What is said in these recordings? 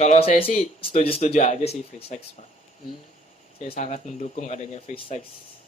Kalau saya sih setuju-setuju aja sih free sex, Pak. Hmm. Saya sangat mendukung adanya free sex.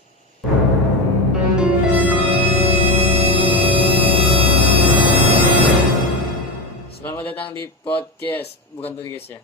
Selamat datang di podcast, bukan podcast ya.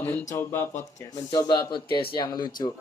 Mencoba podcast. Mencoba podcast yang lucu.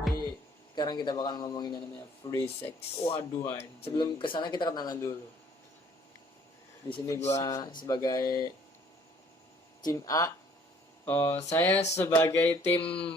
Jadi sekarang kita bakal ngomongin yang namanya free sex. Waduh, anjing. Sebelum kesana kita kenalan dulu. Di sini gua sebagai tim A. Oh, saya sebagai tim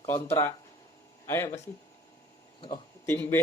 kontra. Apa sih? Oh, Tim B.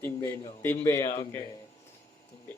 tim B dong. Tim B ya, Tim oke. B. Tim B.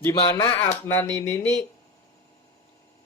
Dimana Adnan ini nih,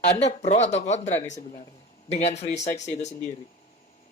Anda pro atau kontra nih sebenarnya dengan free sex itu sendiri?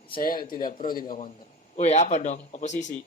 Saya tidak pro, tidak kontra. Wih, apa dong? Oposisi.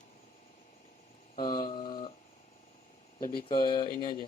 Lebih ke ini aja.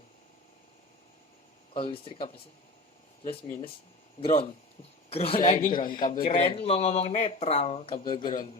Kalau listrik apa sih? Plus minus ground. Ground Ya, anjing. ground, kabel Keren ground. mau ngomong netral. Kabel ground.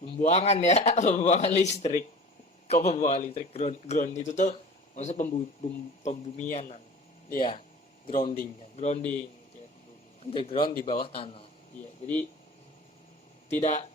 Pembuangan ya, pembuangan listrik. Kok pembuangan listrik? Ground itu tuh maksudnya pembumian. Iya, grounding kan. Grounding. Ya, Underground di bawah tanah. iya, jadi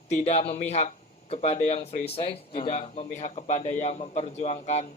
tidak memihak kepada yang free sex, tidak memihak kepada yang memperjuangkan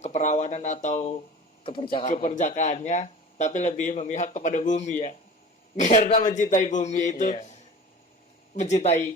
keperawanan atau keperjakaannya, tapi lebih memihak kepada bumi ya. Karena mencintai bumi itu Iya. mencintai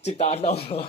ciptaan Allah.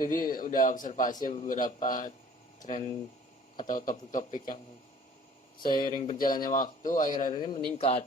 Jadi udah observasi beberapa tren atau topik-topik yang seiring berjalannya waktu akhir-akhir ini meningkat.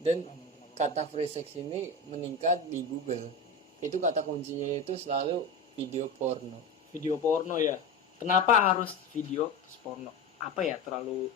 Dan kata free sex ini meningkat di Google. Itu kata kuncinya itu selalu video porno. Video porno ya. Kenapa harus video porno? Apa ya, terlalu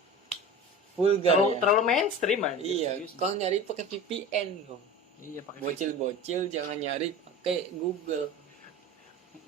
Vulgar ya. terlalu mainstream aja. Iya, kalau nyari pakai VPN dong. Iya, pakai Bocil-bocil jangan nyari pakai Google.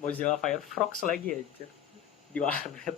Mozilla Firefox lagi aja di warnet.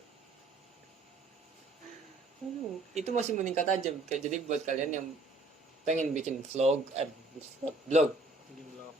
Itu masih meningkat aja. Jadi buat kalian yang pengen bikin blog,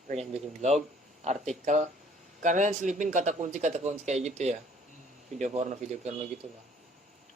pengen bikin blog, artikel, kalian selipin kata kunci kayak gitu ya. Video porno gitu lah.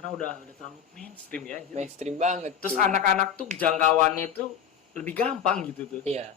Karena udah terlalu mainstream ya. Jadi. Mainstream banget. Terus tuh. anak-anak tuh jangkauannya tuh lebih gampang gitu tuh. Iya.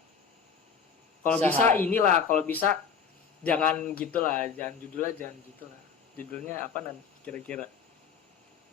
Kalau Sehari. bisa inilah, kalau bisa jangan gitulah, jangan gitulah. Judulnya apa nanti kira-kira?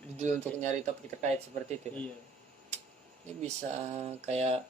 Judul untuk nyari topik terkait seperti itu. Iya. Ini bisa kayak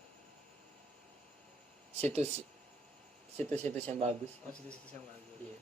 situs yang bagus. Situs yang bagus. Iya.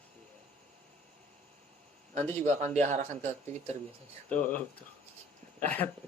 Nanti juga akan diarahkan ke Twitter biasanya. Tuh.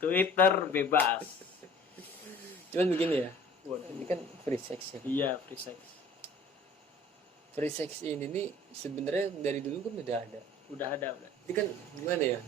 Twitter bebas. Cuman begini ya. Ini kan free sex ya. Iya, free sex. Free sex ini nih sebenarnya dari dulu kan udah ada. Udah ada. Ini kan gimana ya?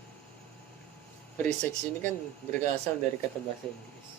Free sex ini kan berasal dari kata bahasa Inggris.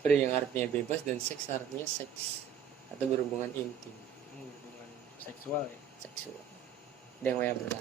Free yang artinya bebas dan seks artinya seks atau berhubungan intim. Hubungan seksual ya. Seksual. Ada yang benar.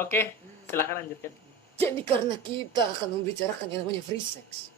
Oke, silakan lanjutkan. Jadi karena kita akan membicarakan yang namanya free sex.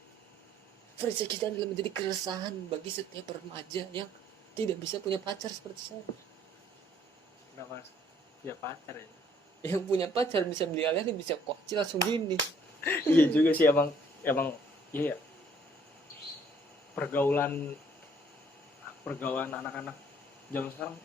Free sex itu adalah menjadi keresahan bagi setiap remaja yang tidak bisa punya pacar seperti saya. Kenapa? Ya pacar ya. Yang punya pacar bisa beli alih bisa kocil langsung gini. Iya juga sih emang iya. Pergaulan anak-anak zaman sekarang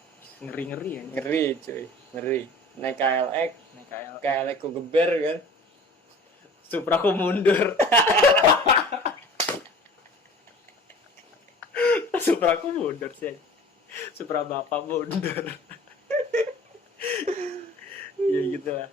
ngeri ya. Ngeri cuy, ngeri. Naik KLX ku geber kan. Supra ku mundur. Supra ku mundur sih. Supra bapak mundur. Ya gitu lah.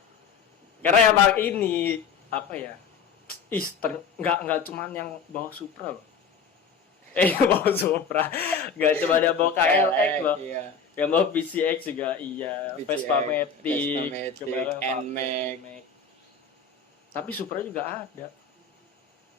Karena emang ini apa ya? Nggak cuman yang bawa Supra loh. Bawa Supra. Nggak cuma ada bawa KLX loh. Iya. Yang bawa PCX juga iya. Vespa Matic, NMAX. Tapi Supra juga ada.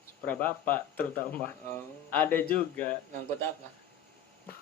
Supra bapak terutama. Oh, Ada juga. ngangkut apa?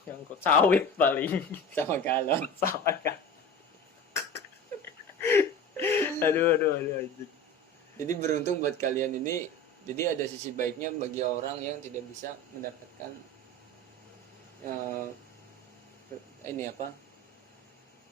Nyangkut sawit paling. sama galon. Sama kan. Aduh anjing. Jadi beruntung buat kalian ini. Jadi ada sisi baiknya bagi orang yang tidak bisa mendapatkan ini apa?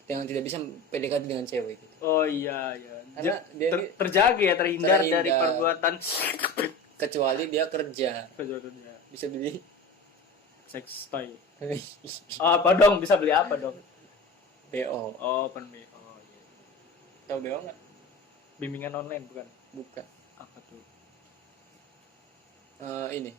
Yang tidak bisa PDKT dengan cewek gitu. Oh iya. Karena dia terjaga ya, terhindar dari perbuatan kecuali dia kerja. Bisa beli Sex toy. Oh, apa dong? Bisa beli apa dong? BO. Oh, open BO. Iya. Tahu BO nggak? Bimbingan online bukan? Bukan. Apa tuh? Ini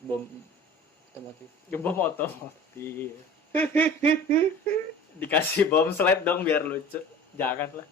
bom otomotif. Bom otomotif. Dikasih bom sled dong biar lucu. Janganlah.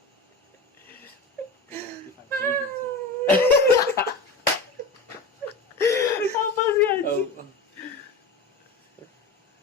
Apa sih anjing?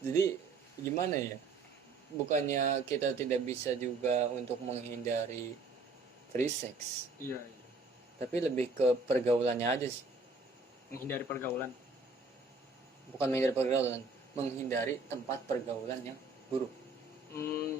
Jadi gimana ya? Bukannya kita tidak bisa juga untuk menghindari free sex. Iya. Tapi lebih ke pergaulannya aja sih. Menghindari pergaulan. Bukan menghindari pergaulan, menghindari tempat pergaulan yang buruk.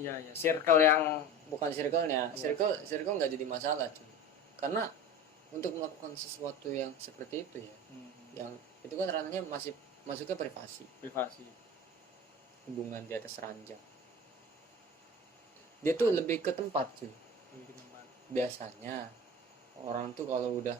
Ya. Circle yang Bukan circle-nya. Circle nggak jadi masalah, cuy. Karena untuk melakukan sesuatu yang seperti itu ya, yang itu kan ranahnya masih masuknya privasi. Hubungan di atas ranjang. Dia tuh lebih ke tempat, cuy. Biasanya orang tuh kalau udah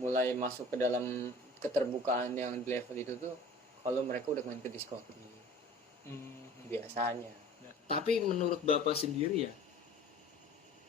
mulai masuk ke dalam keterbukaan yang di level itu tuh kalau mereka udah main ke diskotik. Biasanya. Tapi menurut Bapak sendiri ya,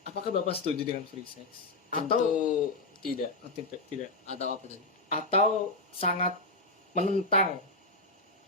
apakah Bapak setuju dengan free sex? Tentu tidak. Tidak. Atau apa tadi? Atau sangat menentang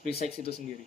free sex itu sendiri?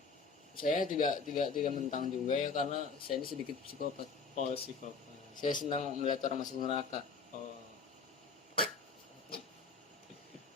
Saya tidak mentang juga ya, karena saya ini sedikit psikopat. Oh, psikopat. Saya senang melihat orang masuk neraka. Oh.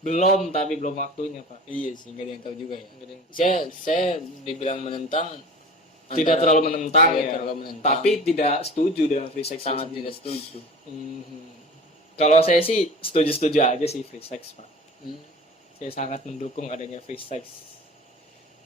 belum waktunya, Pak. Iya sih, nggak ada yang tahu juga ya. Yang... Saya dibilang menentang. Tidak terlalu menentang ya. Terlalu menentang. Tapi tidak setuju dengan free sex. Sangat tidak setuju. Kalau saya sih setuju aja sih free sex, Pak. Saya sangat mendukung adanya free sex.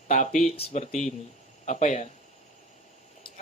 Tapi seperti ini, apa ya?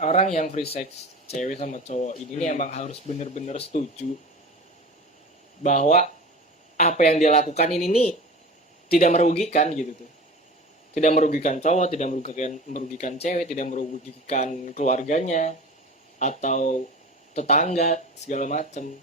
Orang yang free sex, cewek sama cowok ini emang harus bener-bener setuju bahwa apa yang dia lakukan ini nih tidak merugikan gitu tuh. Tidak merugikan cowok, tidak merugikan cewek, tidak merugikan keluarganya atau tetangga segala macam.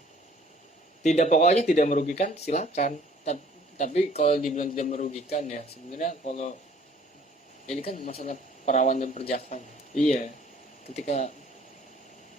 Pokoknya tidak merugikan, silakan. Tapi kalau dibilang tidak merugikan ya, sebenarnya kalau ini kan masalah perawan dan perjaka. Iya. Ketika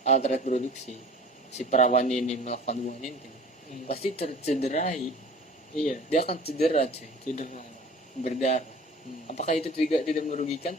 alat reproduksi si perawan ini melakukan hubungan intim, pasti tercederai. Iya. Dia akan cedera, cuy. Cedera. Berdarah. Apakah itu juga tidak merugikan?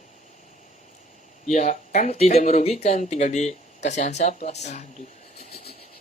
Ya kan tidak merugikan, tinggal dikasih Hansaplast. Aduh.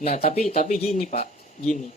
Nah tapi gini Pak, gini.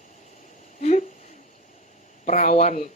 Perawan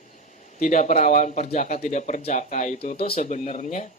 perjaka tidak perjaka itu tuh sebenarnya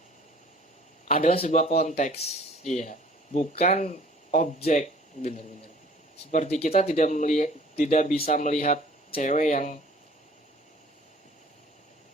adalah sebuah konteks. Iya. Bukan objek. Benar-benar. Seperti kita tidak bisa melihat cewek yang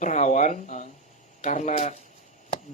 perawan karena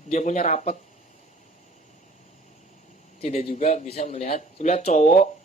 dia punya rapet. Tidak juga bisa melihat cowok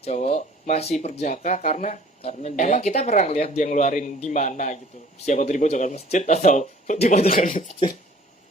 masih perjaka karena dia, emang kita pernah lihat dia ngeluarin di mana gitu. Siapa tuh di pojokan masjid atau di pojokan masjid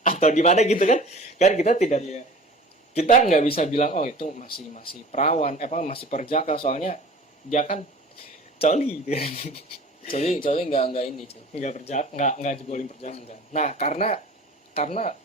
atau di mana gitu kan kita tidak. Iya. Kita nggak bisa bilang oh itu masih perawan, masih perjaka, soalnya dia kan coli nggak ini, nggak perjaka, nggak jebolin perjaka. Enggak. Nah karena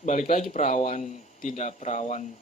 balik lagi perawan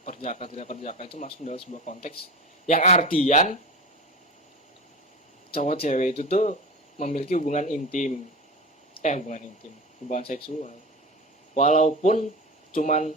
perjaka tidak perjaka itu masuk dalam sebuah konteks yang artian cowok cewek itu tuh memiliki hubungan seksual, walaupun cuman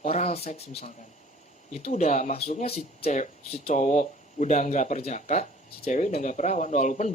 oral seks misalkan, itu udah maksudnya si cowok udah nggak perjaka, si cewek udah nggak perawan, walaupun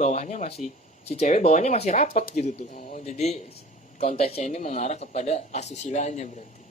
si cewek bawahnya masih rapat gitu tuh. Oh, jadi konteksnya ini mengarah kepada asusilanya berarti,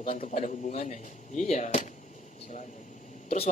bukan kepada hubungannya ya? Iya, asusilanya. Terus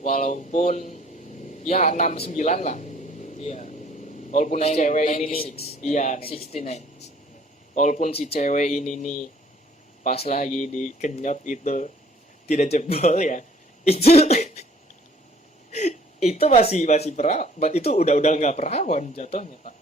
walaupun ya 69 lah. Iya. Walaupun si cewek ini nih, iya 69. walaupun si cewek ini nih pas lagi dikenyot itu tidak jebol ya, itu itu masih itu udah nggak perawan jatuhnya Pak.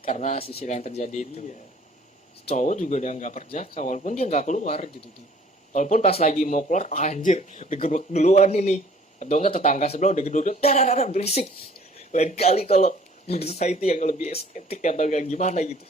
Karena sisi yang terjadi itu. Iya. Cowok juga udah nggak perjaka walaupun dia nggak keluar gitu tuh. Walaupun pas lagi mau keluar, anjir, udah geduk duluan ini. Atau enggak tetangga sebelah udah geduk, dar berisik. Lain kali kalau menurut saya itu yang lebih estetik atau enggak gimana gitu.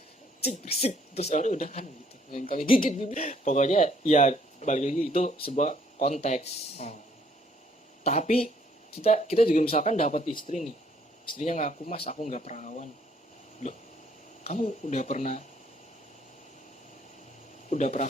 Cik berisik terus udah kan gitu. Lain kali gigit gitu. Pokoknya ya balik lagi itu sebuah konteks. Tapi kita juga misalkan dapat istri nih. Istrinya ngaku, "Mas, aku nggak perawan." Loh, kamu udah pernah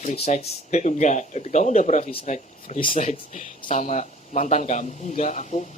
free sex? Enggak. Kamu udah pernah free sex sama mantan kamu? Enggak, aku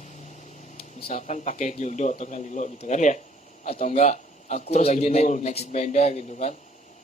misalkan pakai dildo atau lilo gitu kan ya. Atau enggak aku Terus lagi jebol naik sepeda gitu kan.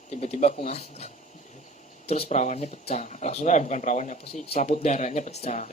Tiba-tiba aku ngangkat. Terus perawannya pecah. Maksudnya bukan perawannya, apa sih? Selaput darahnya pecah.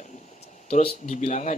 Terus dibilangnya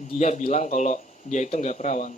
dia bilang kalau dia itu nggak perawan.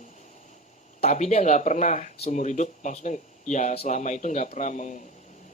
Tapi dia nggak pernah seumur hidup, maksudnya ya selama itu nggak pernah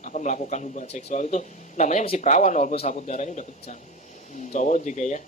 melakukan hubungan seksual, itu namanya masih perawan walaupun selaput darahnya udah pecah. Cowok juga ya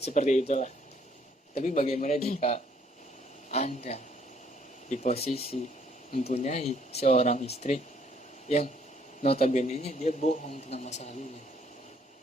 seperti itulah. Tapi bagaimana jika Anda di posisi mempunyai seorang istri yang notabene-nya dia bohong tentang masa lalunya.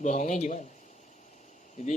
Bohongnya gimana? Jadi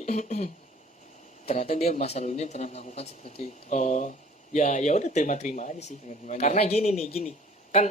ternyata dia masa lalunya pernah melakukan seperti itu. Oh, ya udah terima aja sih. Terima aja. Karena gini kan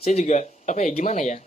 saya juga gimana ya,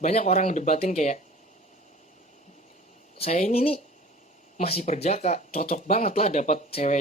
banyak orang debatin kayak saya ini nih masih perjaka, cocok banget lah dapat cewek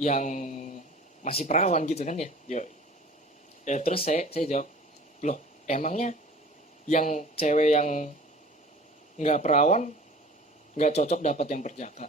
yang masih perawan gitu kan ya. Ya terus saya jawab, loh emangnya yang cewek yang nggak perawan nggak cocok dapat yang perjaka?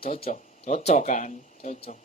Cocok kan? Cocok.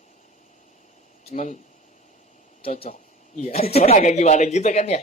Cuman cocok. Iya, cuman agak gimana gitu kan ya.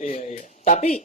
Iya. Tapi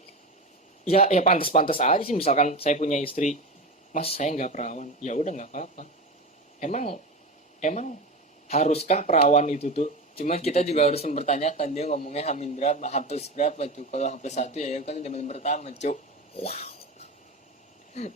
ya pantas aja sih, misalkan saya punya istri, "Mas, saya nggak perawan." Ya udah nggak apa-apa. Emang haruskah perawan itu tuh? Cuman kita juga harus mempertanyakan dia ngomongnya hamin berapa, H+ berapa tuh. Kalau H+1 ya kan zaman pertama, Cuk. Wow.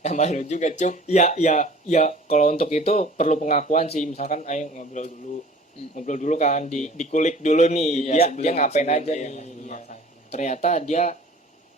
Nama lo juga, Cuk. Ya kalau untuk itu perlu pengakuan sih, misalkan ayo ngobrol dulu kan, dikulik dulu nih. Iya, dia ngapain aja iya, nih. iya. Ternyata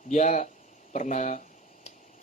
dia pernah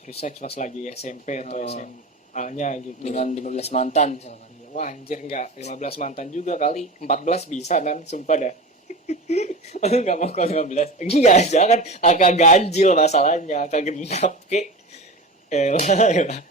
free sex pas lagi SMP atau SMA-nya gitu. Dengan 15 mantan misalkan. Wah anjir, enggak 15 mantan juga kali, 14 bisa kan, sumpah dah. Oh, enggak mau kalau 15. Enggak, jangan agak ganjil masalahnya, agak genap kek. Elah.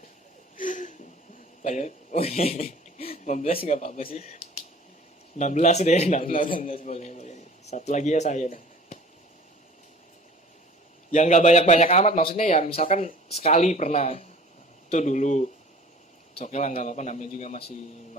Padahal 15 enggak apa-apa sih. 16 deh, 16 boleh. Satu lagi ya saya dah. Yang enggak banyak-banyak amat, maksudnya ya misalkan sekali pernah. Itu dulu. Oke lah, nggak apa-apa, namanya juga masih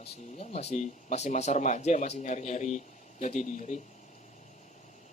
masa remaja, masih nyari jati diri,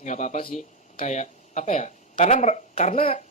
nggak apa-apa sih. Kayak apa ya, karena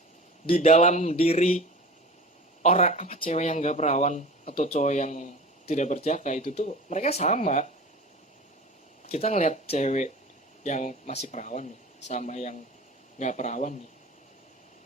di dalam diri orang cewek yang nggak perawan atau cowok yang tidak berjaka itu tuh mereka sama. Kita ngeliat cewek yang masih perawan nih sama yang nggak perawan nih,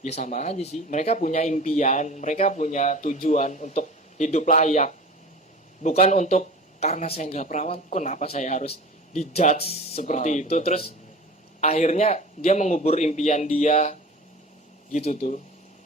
ya sama aja sih. Mereka punya impian, mereka punya tujuan untuk hidup layak, bukan untuk karena saya nggak perawan kenapa saya harus dijudge seperti itu. Terus akhirnya dia mengubur impian dia gitu tuh.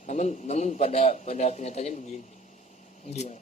Namun pada kenyataannya begini. Gimana?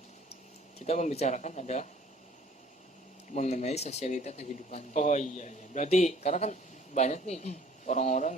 Kita membicarakan ada mengenai sosialita kehidupan. Oh iya, berarti karena kan banyak nih orang-orang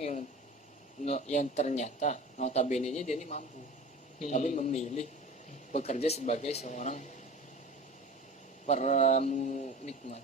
yang ternyata notabene-nya dia ini mampu, tapi memilih bekerja sebagai seorang peramu nikmat.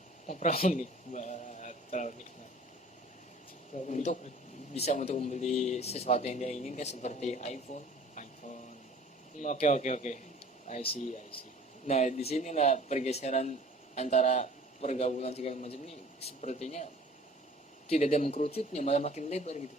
Untuk bisa untuk membeli sesuatu yang dia inginkan seperti iPhone. Oke. I see. Nah, di sinilah pergeseran antara pergaulan segala macam ini sepertinya tidak ada mengkerucutnya, malah makin lebar gitu.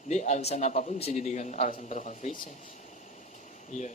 Jadi alasan apapun bisa dijadikan alasan terkait free sex. Iya.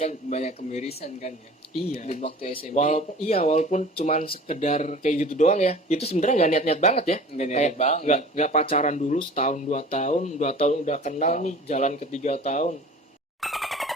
kan banyak kemirisan kan ya Iya. di waktu SMP. Walaupun cuman sekedar kayak gitu doang ya. Itu sebenarnya nggak niat-niat banget ya. Nggak niat Kayak banget. nggak pacaran dulu setahun 2 tahun udah kenal nih, jalan ke 3 tahun.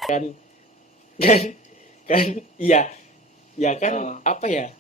Kan kan iya. Ya kan apa ya?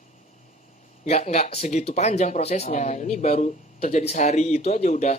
Nggak segitu panjang prosesnya. Ini baru terjadi sehari itu aja udah.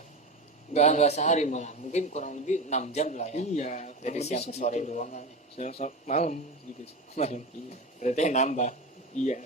Nggak sehari malah, mungkin kurang lebih 6 jam lah ya. Iya. Dari siang ke sore doang kan. Siang malam gitu. Malam. Iya. Berarti nambah. Iya,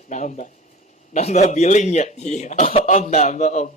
nambah billing ya. Iya. Om nambah om.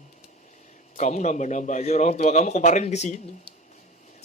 Kamu nambah aja, orang tua kamu kemarin kesini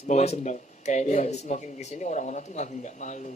bawa sendal. Kayaknya Iya, semakin kesini orang-orang tuh makin nggak malu.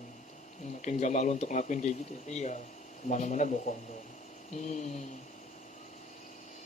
Makin gak malu untuk ngelakuin kayak gitu. Iya. Kemana-mana bawa kondom. Hmm.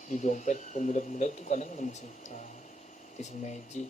Di dompet pemuda-pemuda tuh kadang nemu sutra, tisu magic,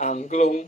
angklung.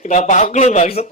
Kenapa aku lu maksud?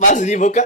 Pas dibuka,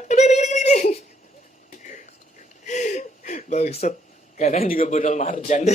bangsat. Kadang juga bodol marjan.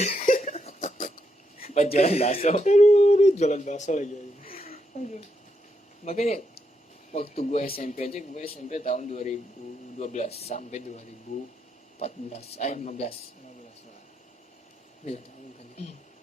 Buat jualan bakso. Aduh, jualan bakso lagi. Aduh. Makanya waktu gue SMP aja, gue SMP tahun 2012 sampai 2014, 15 lah. Beda tahun kan.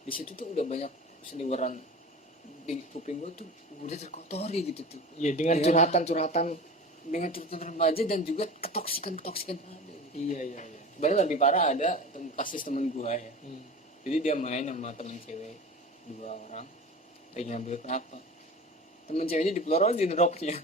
Di situ tuh udah banyak seniweran di kuping gue tuh udah terkotori gitu tuh. Iya, dengan curhatan-curhatan. Dengan curhatan remaja dan juga ketoksikan ada. Iya. Sebenarnya lebih parah ada kasus temen gue ya. Jadi dia main sama temen cewek 2 orang, lagi ngambil kelapa. Temen ceweknya dipelorotin roknya.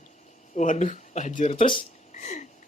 Waduh, anjir. Terus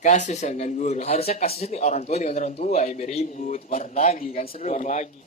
Kasus kan guru. Harusnya kasusnya nih orang tua dengan orang tua ya biar ribut, war lagi kan seru. keluar lagi.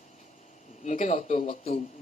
Mungkin waktu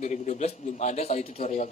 2012 belum ada kali tutorial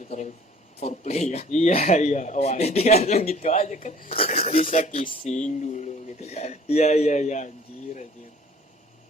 foreplay ya. Iya. Oh, Jadi langsung gitu aja kan. Bisa kissing dulu gitu kan. Iya, anjir.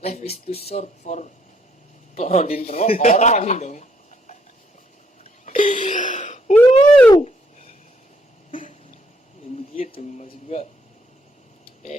Life is too short for pelorotin orang dong. Ya, begitu maksud gua.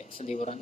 Seliweran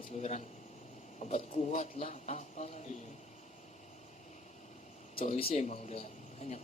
obat kuat lah apalah. Iya. Soalnya sih emang udah banyak.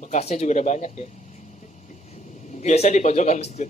Bekasnya juga udah banyak ya. Biasa di pojokan masjid.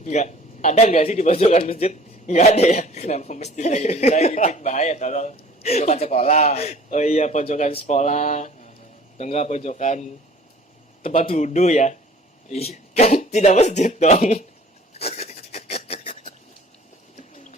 Ada nggak sih di pojokan masjid? Nggak ada ya. Kenapa mesti lagi bahaya tolong. Pojokan sekolah. Oh iya, pojokan sekolah. Atau enggak pojokan tempat wudhu ya. Iya. Kan tidak masjid dong.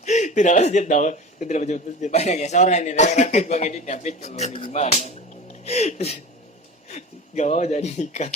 Tidak masjid dong. Tidak masjid. Banyak ya sore nih rakyat gua ngedit tapi kalau ini gimana? Gak mau jadi ikat.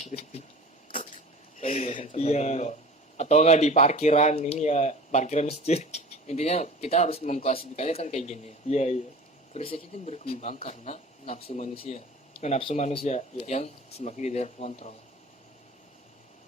Iya. Iya. Atau enggak di parkiran ini ya, parkiran masjid. Intinya kita harus mengklasifikasinya kan kayak gini. Iya. Proses itu berkembang karena nafsu manusia Nafsu manusia. Iya. yang semakin tidak terkontrol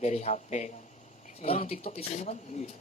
dari HP kan. Sekarang TikTok isinya kan gitu.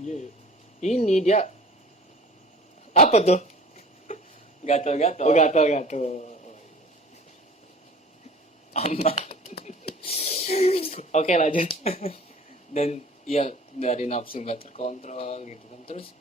Iya. Ini dia apa tuh? Gatel-gatel. Oh, gatal. Amat. Oke, lanjut. Dan ya dari nafsu nggak terkontrol gitu kan terus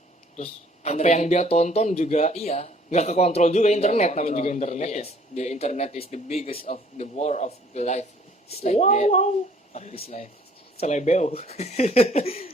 Apa yang dia tonton juga iya nggak kekontrol juga, internet nggak namanya juga kontrol. internet Yes. The internet is the biggest of the war of the life. It's ya. like that Wow. of this life. Selebeo.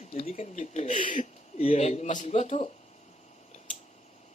Jadi kan gitu ya. Iya. Maksud gua tuh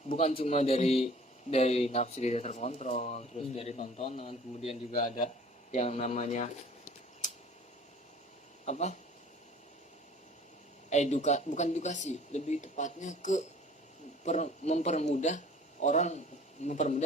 bukan cuma dari nafsu tidak terkontrol, terus dari tontonan, kemudian juga ada yang namanya apa? Bukan edukasi, lebih tepatnya ke mempermudah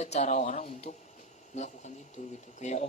cara orang untuk melakukan itu gitu. Kayak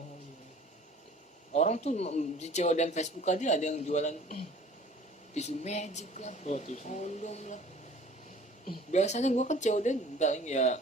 orang tuh di COD dan Facebook aja ada yang jualan tisu magic lah, kondom lah. Biasanya gua kan COD paling ya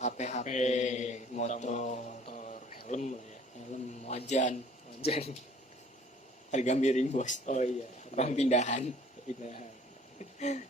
HP, motor, helm ya. wajan. Harga miring bos. Oh iya. Orang pindahan.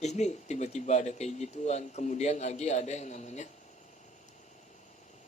Ini tiba-tiba ada kayak gituan. Kemudian lagi ada yang namanya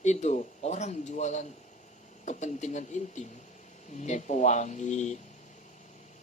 itu orang jualan kepentingan intim kayak pewangi,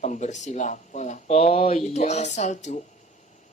pembersih lapa lah. Oh iya. Itu asal cuk.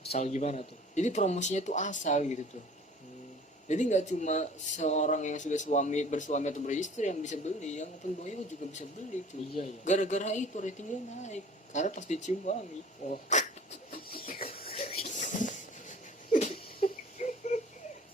Asal gimana tuh? Jadi promosinya tuh asal gitu tuh. Jadi nggak cuma seorang yang sudah bersuami atau beristri yang bisa beli, yang open bio juga bisa beli cuy. Iya ya. Gara-gara itu ratingnya naik karena pas dicium wangi. Oh.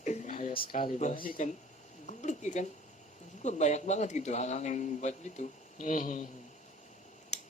Bahaya sekali bos. Bahaya kan, gublik kan. Gue banyak banget gitu hal-hal yang buat itu.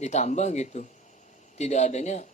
Ditambah gitu, tidak adanya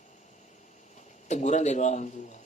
teguran dari orang tua.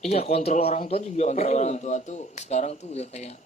Iya, kontrol orang tua juga Kontrol perlu. orang tua tuh sekarang tuh udah kayak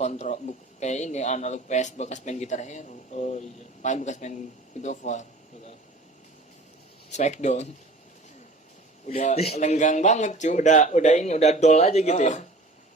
kontrol kayak ini analog PS bekas main gitar hero. Oh iya. Main bekas main God of War. Smackdown. Udah lenggang banget cuy. Udah dol aja gitu ya.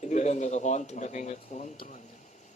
Itu udah nggak kekontrol. Udah kayak nggak kontrol.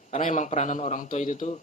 Karena emang peranan orang tua itu tuh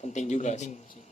penting juga penting sih.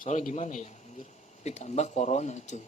Soalnya gimana ya? Anjir. Ditambah corona cuy.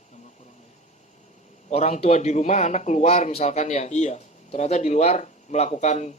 Orang tua di rumah, anak keluar misalkan ya. Iya. Ternyata di luar melakukan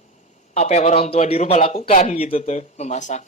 apa yang orang tua di rumah lakukan gitu tuh. Memasak.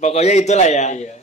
Pokoknya itulah ya. Iya.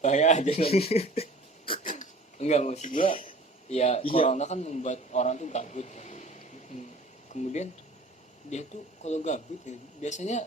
Bahaya aja. Enggak, maksud gua ya corona kan membuat orang tuh gabut. Kemudian dia tuh kalau gabut ya biasanya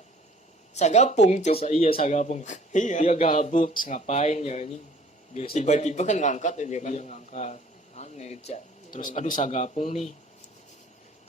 sagapung coba. Iya, sagapung. Iya. Dia gabut ngapain ya ini. Biasanya Tiba-tiba kan ngangkat aja kan. Iya, ngangkat. Aneh cak. Terus aduh sagapung nih.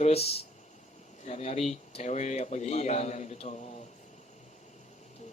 Terus nyari-nyari cewek apa gimana, iya. nyari cowok.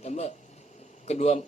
Tambah kedua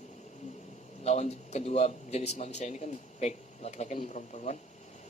jenis manusia ini kan baik laki-laki maupun perempuan,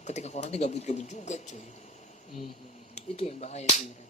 ketika corona gabut-gabut juga cuy. Itu yang bahaya sebenarnya.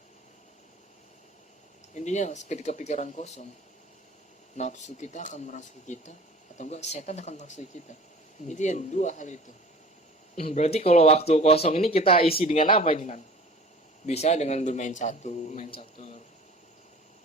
Intinya ketika pikiran kosong, nafsu kita akan merasuki kita, atau enggak setan akan merasuki kita. Itu ya dua hal itu. Berarti kalau waktu kosong ini kita isi dengan apa ini, Nan? Bisa dengan bermain catur, Main catur.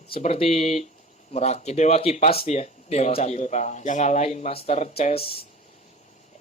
Seperti merakit Dewa Kipas dia, Dewa main catur. Kipas. Yang ngalahin Master Chess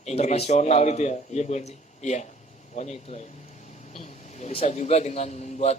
Inggris, internasional itu ya. Iya iya. bukan sih? Iya. Pokoknya itu lah ya. Bisa juga dengan membuat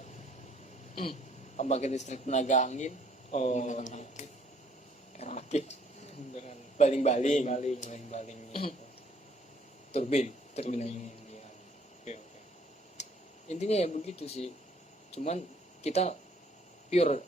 pembangkit listrik tenaga angin. Oh, Rakit. dengan Baling-baling. baling. Turbin angin. Ya. Oke. Intinya ya begitu sih. Cuman kita pure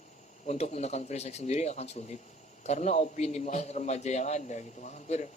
untuk menekan free sex sendiri akan sulit karena opini remaja yang ada gitu hampir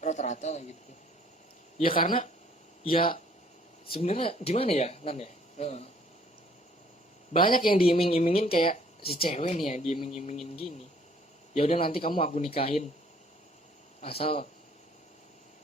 rata-rata lah gitu. Ya karena ya sebenarnya gimana ya, Nan ya? Banyak yang diiming-imingin kayak si cewek nih ya, diiming-imingin gini. Ya udah nanti kamu aku nikahin. Asal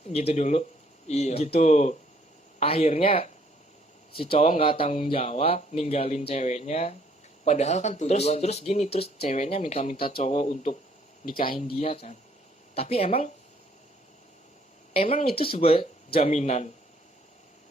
gitu dulu. Iya. Gitu. Akhirnya si cowok nggak tanggung jawab, ninggalin ceweknya. Padahal kan tujuan Terus ceweknya minta cowok untuk nikahin dia kan. Tapi emang itu sebuah jaminan.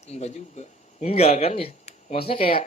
enggak juga. Enggak kan ya? Maksudnya kayak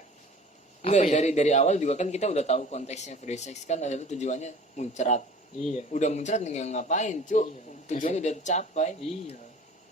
Enggak, apa ya? dari awal juga kan kita udah tahu konteksnya free sex kan adalah tujuannya muncrat. Iya. Udah muncrat nggak ngapain, Cuk. Iya. Tujuannya udah tercapai. Iya.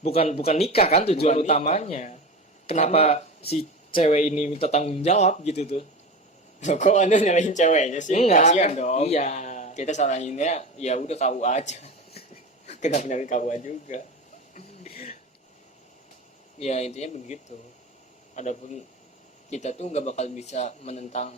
Bukan nikah kan tujuan Bukan utamanya. Kenapa si cewek ini minta tanggung jawab gitu tuh? Loh, kok Anda nyalahin ceweknya sih? Enggak Kasihan kan? dong. Iya. Kita salahinnya ya udah KUA aja. Kenapa nyalahin KUA juga? Ya intinya begitu. Adapun kita tuh nggak bakal bisa menentang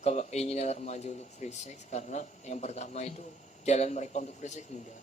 keinginan remaja untuk free sex karena yang pertama itu jalan mereka untuk free sex mudah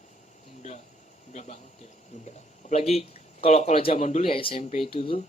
banget ya. mudah. Apalagi kalau zaman dulu ya SMP itu tuh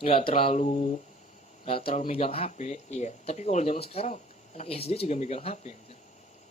nggak terlalu megang HP. Iya. Tapi kalau zaman sekarang anak SD juga megang HP.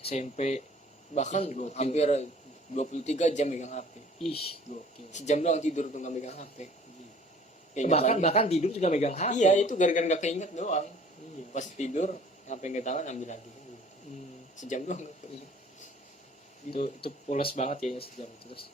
SMP Bahkan gokil. hampir 23 jam megang HP. Ih, gokil. Sejam doang tidur tuh nggak megang HP. Keinget lagi. Bahkan tidur juga megang HP. Iya, itu gara-gara nggak keinget doang. Iya. Pas tidur HP ke tangan ambil lagi. Sejam doang nggak keinget. Itu pules banget ya sejam terus.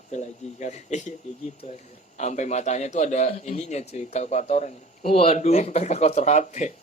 HP lagi kan. Kayak gitu aja. Sampai matanya tuh ada ininya cuy, kalkulatornya. Waduh. Lempar kalkulator HP.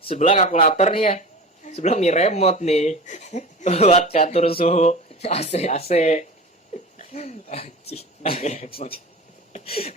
Sebelah kalkulator nih ya. Sebelah Mi remote nih. Buat catur suhu AC. Anjing.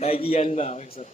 Lagian banget.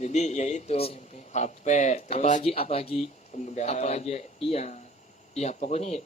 Jadi ya itu SMP. HP terus Apalagi kemudahan. Iya pokoknya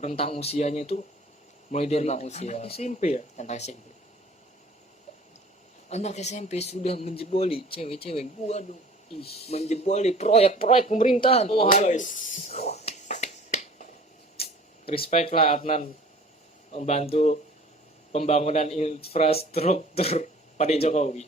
rentang usianya itu mulai dari Rentang usia. anak SMP ya. tentang SMP. anak SMP sudah menjeboli cewek-cewek. Gua dong menjeboli proyek-proyek pemerintahan. Respect lah Adnan membantu pembangunan infrastruktur pada Jokowi.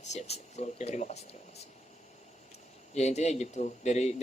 Siap. Oke. Terima kasih. Ya intinya gitu. Dari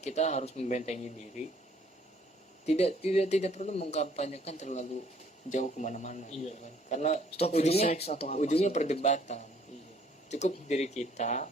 kita harus membentengi diri. Tidak perlu mengkampanyekan terlalu jauh kemana-mana. Iya kan. Karena Stop ujungnya free sex atau apa ujungnya sih? perdebatan. Iya. Cukup diri kita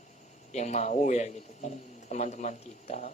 yang mau ya gitu kan. Hmm. Teman-teman kita.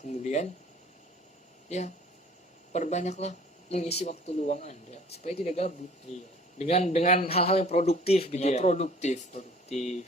Kemudian ya perbanyaklah mengisi waktu luang Anda supaya tidak gabut. Iya. Dengan hal-hal yang produktif gitu Ya, ya. produktif.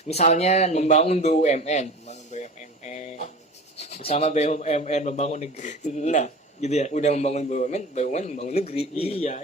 Misalnya nih, Membangun BUMN. membangun BUMN bersama BUMN membangun negeri. Nah, Gitu ya. udah membangun BUMN membangun negeri. Iya.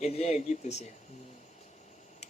Intinya gitu sih.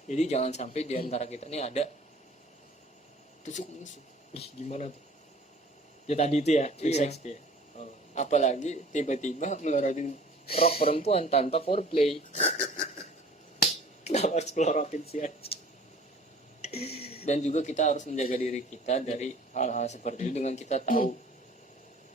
Jadi jangan sampai di antara kita nih ada tusuk menusuk. Ih, gimana tuh? Ya tadi itu ya, free Iya. sex tuh ya. Apalagi tiba-tiba melorotin rok perempuan tanpa foreplay. Kenapa harus pelorotin sih? Dan juga kita harus menjaga diri kita dari hal-hal seperti itu dengan kita tahu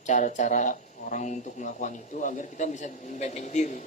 cara-cara orang untuk melakukan itu agar kita bisa membentengi diri.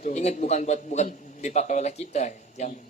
Tuh. Ingat bukan dipakai oleh kita ya. Jangan.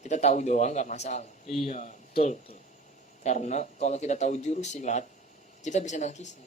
Kita tahu doang nggak masalah. Iya, betul. Karena kalau kita tahu jurus silat, kita bisa nangkisnya.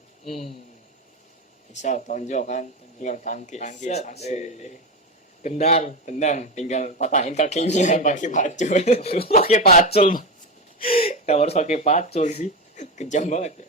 Misal tonjok kan, tinggal tangkis. Tangkis, Set, asik. Tendang, tinggal patahin kakinya pakai pacul. pakai pacul. Kita harus pakai pacul sih. Kejam banget ya.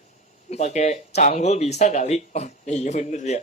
Pakai canggul bisa kali. Oh, iya bener ya.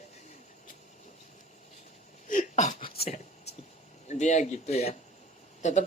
Apa sih? Intinya gitu ya. Tetap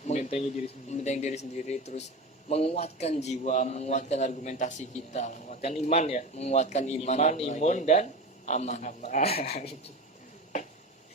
Membentengi diri sendiri. membentengi diri sendiri, terus menguatkan jiwa, menguatkan argumentasi kita, Menguatkan iman ya. menguatkan iman, Iman, apalagi. imun dan aman. aman.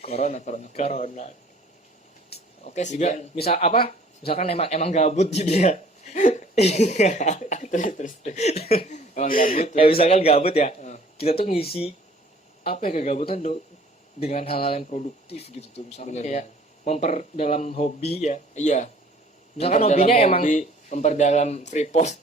Corona. Corona. Oke, Juga sekian. misalkan emang gabut gitu ya. terus. Emang gabut. Misalkan gabut ya. Eh. Kita tuh ngisi apa ya kegabutan dengan hal-hal yang produktif gitu tuh. Misalkan Bener. kayak memperdalam hobi ya. Iya. Misalkan Memperdalam hobinya emang memperdalam freeport.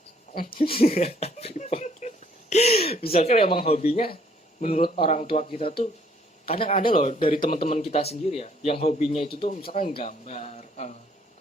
misalkan emang hobinya menurut orang tua kita tuh kadang ada loh dari teman-teman kita sendiri ya yang hobinya itu tuh misalkan gambar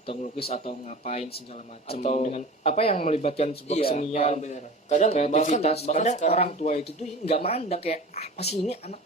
atau melukis atau ngapain segala macam Atau- dengan apa yang melibatkan sebuah kesenian bener. Kadang kreativitas bahkan kadang sekarang- orang tua itu tuh nggak mandang kayak apa sih ini anak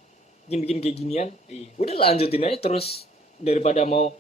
bikin kayak ginian Iya. udah lanjutin aja terus daripada mau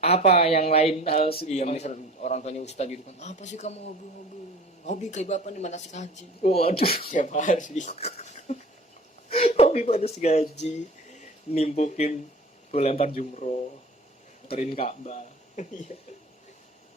apa yang lain Iya, misal orang tuanya ustad gitu kan, apa sih kamu hobi kayak bapak nih manasik haji waduh tiap hari. hobi pada gaji nimbukin lempar jumroh puterin Ka'bah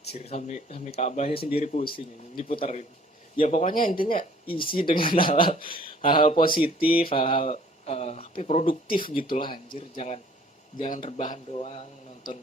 sampai Ka'bahnya sendiri pusing diputerin ya pokoknya intinya isi dengan hal positif hal apa ya, produktif gitulah anjir jangan rebahan doang nonton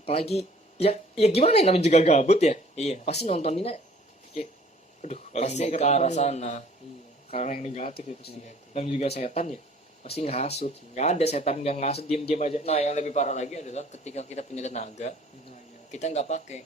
apalagi ya gimana ya namanya juga gabut ya Iya, pasti nontoninnya kayak aduh pasti kalau ke arah sana. iya, karena yang negatif ya pasti Negatif. namanya juga setan ya pasti ngasut nggak ada setan nggak ngasut diem aja Nah, yang lebih parah lagi adalah ketika kita punya tenaga, nah, ya. kita nggak pakai.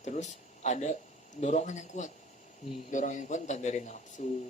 Terus ada dorongan yang kuat. Dorongan yang kuat entah dari nafsu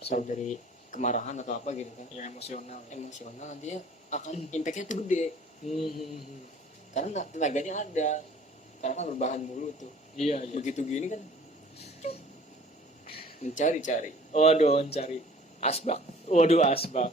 atau dari kemarahan atau apa gitu kan. yang emosional ya. Emosional dia akan impactnya tuh gede. Karena tenaganya ada. Karena kan berbahan mulu tuh. iya Begitu gini kan mencari-cari waduh cari asbak. waduh asbak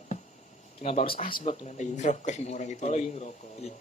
kenapa harus asbak men Lagi ngerokok emang orang itu. oh, lagi ngerokok Iya.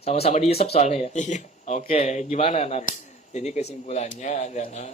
sama-sama diisep soalnya ya Iya. oke gimana Nan Jadi kesimpulannya adalah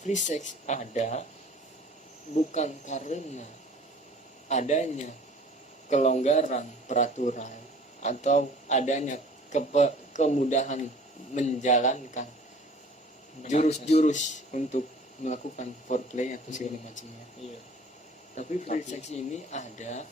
free sex ada bukan karena adanya kelonggaran peraturan atau adanya kemudahan menjalankan jurus-jurus untuk melakukan foreplay atau segala macamnya. iya Tapi free sex ini ada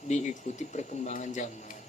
diikuti perkembangan zaman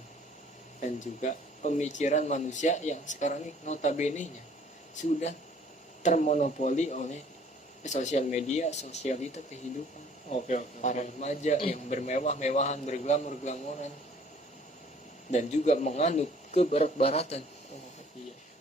dan juga pemikiran manusia yang sekarang ini notabene-nya sudah termonopoli oleh sosial media, sosialita kehidupan Oke. para remaja yang bermewah-mewahan, berglamor-glamoran, dan juga menganut kebarat-baratan.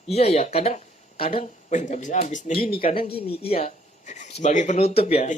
Iya ya, kadang Wah, nggak bisa habis nih. gini, iya. Sebagai penutup ya.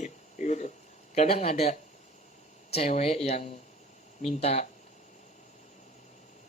Kadang ada cewek yang minta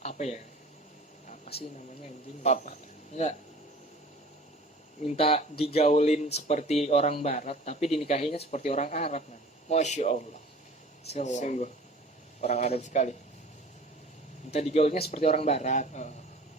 apa ya? Apa sih namanya anjing? Apa? Enggak. Minta digaulin seperti orang barat tapi dinikahinya seperti orang Arab, man. Masya Allah, sungguh orang Arab sekali. Minta digaulinnya seperti orang barat,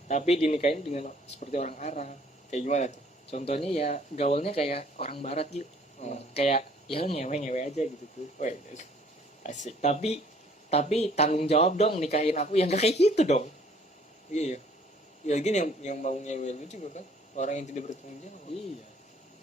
tapi dinikahin dengan seperti orang Arab. Kayak gimana tuh? Contohnya ya gaulnya kayak orang barat gitu. Kayak ya ngewe aja gitu tuh. Wih, asik. Tapi tanggung jawab dong nikahin aku, yang gak kayak gitu dong. Iya. Ya gini yang mau ngewe lu juga kan orang yang tidak bertanggung jawab. Iya.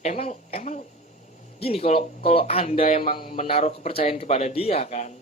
Emang gini, kalau Anda emang menaruh kepercayaan kepada dia kan,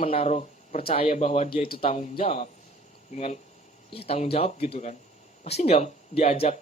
menaruh percaya bahwa dia itu tanggung jawab dengan tanggung jawab gitu kan, pasti nggak diajak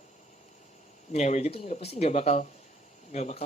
ngewe gitu, pasti nggak bakal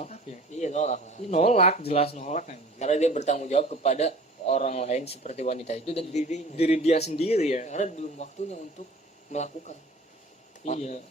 apa ya? Iya, nolak lah. Nolak, jelas nolak kan. Karena dia bertanggung jawab kepada orang lain seperti wanita itu dan diri dia sendiri ya. Karena belum waktunya untuk melakukan. Iya.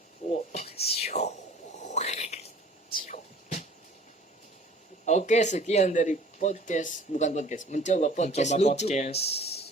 Oke, sekian dari mencoba podcast lucu.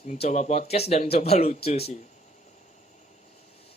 Mencoba podcast dan mencoba lucu sih.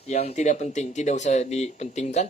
Yang tidak penting tidak usah dipentingkan.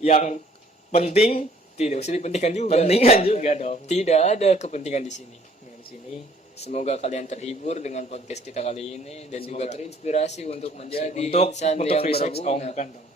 Yang penting tidak usah dipentingkan juga. Pentingan juga dong. Tidak ada kepentingan di sini. Di sini. Semoga kalian terhibur dengan podcast kita kali ini dan juga terinspirasi untuk menjadi insan yang free sex. berguna. Bukan dong.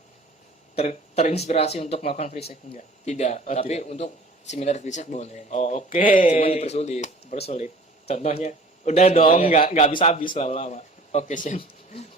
Terinspirasi untuk melakukan free sex enggak? Tidak, tapi tidak. Untuk seminar free sex boleh. Oke. Cuma dipersulit. Contohnya udah dong, nggak habis lama-lama. Oke, siap.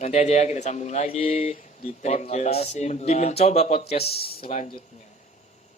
Nanti aja ya kita sambung lagi di Terima podcast kasih di mencoba podcast selanjutnya.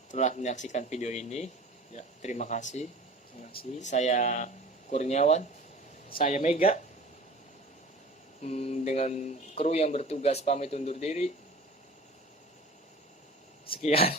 Telah menyaksikan video ini. Ya, terima kasih. Saya Kurniawan, saya Mega, dengan kru yang bertugas pamit undur diri. Sekian.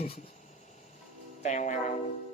Teweng.